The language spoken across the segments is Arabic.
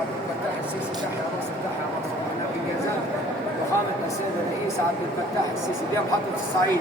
عبد الفتاح السيسي. تحيا مصر تحيا مصر. احنا بإنجازات فخامة السيد الرئيس عبد الفتاح السيسي دي محطة الصعيد،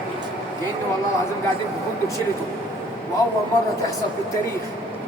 كأنه والله العظيم قاعدين في فندق شيراتون، وأول مرة تحصل في التاريخ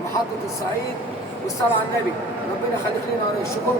محطة الصعيد والصلاة على النبي. ربنا يخليك لنا يا ريس. شكر.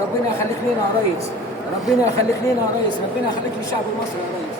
ربنا يخليك لنا يا ريس. ربنا يخليك لنا يا ريس. ربنا يخليك للشعب المصري يا ريس.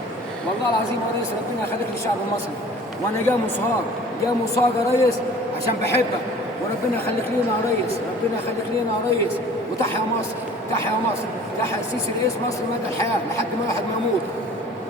والله العظيم يا ريس ربنا يخليك للشعب المصري. وانا جاي مصاب يا ريس عشان بحبك، وربنا يخليك لنا يا ريس. ربنا يخليك لنا يا ريس. وتحيا مصر تحيا مصر تحيا السيسي رئيس مصر مدى الحياه لحد ما واحد ما يموت.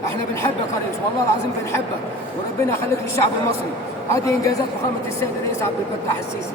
احنا بنحبك يا ريس، والله العظيم بنحبك، وربنا يخليك للشعب المصري. هذه انجازات فخامه السيد الرئيس عبد الفتاح السيسي.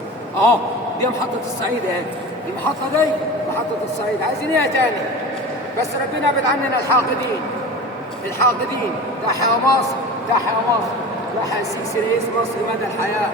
دي محطه الصعيد اهي. المحطه دي محطه الصعيد. عايزين ايه تاني؟ بس ربنا يبعد عننا الحاقدين. تحيا مصر تحيا مصر تحيا السيسي رئيس مصر مدى الحياه.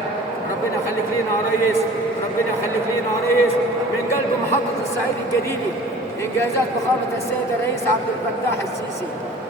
ربنا يخليك لينا يا ريس. ربنا يخليك لينا يا ريس. من قلب محطه الصعيد الجديده انجازات فخامه السيد الرئيس عبد الفتاح السيسي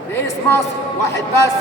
رئيس مصر واحد بس.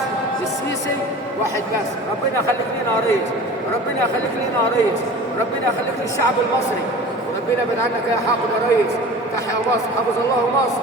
السيسي واحد بس. ربنا يخليك لينا يا ريس. ربنا يخليك لينا يا ريس. ربنا يخليك للشعب المصري. وربنا يبعد عنك يا حاقد يا ريس. تحيا مصر. حفظ الله مصر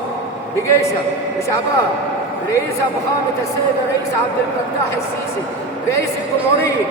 بجيشها بشعبها. رئيسها فخامة السيد الرئيس عبد الفتاح السيسي رئيس الجمهورية.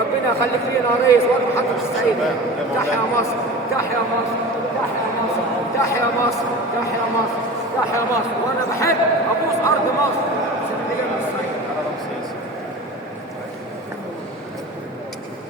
ربنا يخليك لينا يا ريس. وانا محطة الصعيد. تحيا مصر تحيا مصر تحيا مصر تحيا مصر تحيا مصر تحيا مصر. وانا بحب ابوس ارض مصر عشان اللي جاي من الصعيد.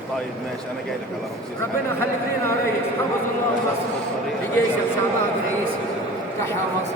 طيب ماشي، انا جاي لك على رمسيس. ربنا يخليك لينا يا ريس. حفظ الله مصر بجيشها بشعبها برئيسها. تحيا مصر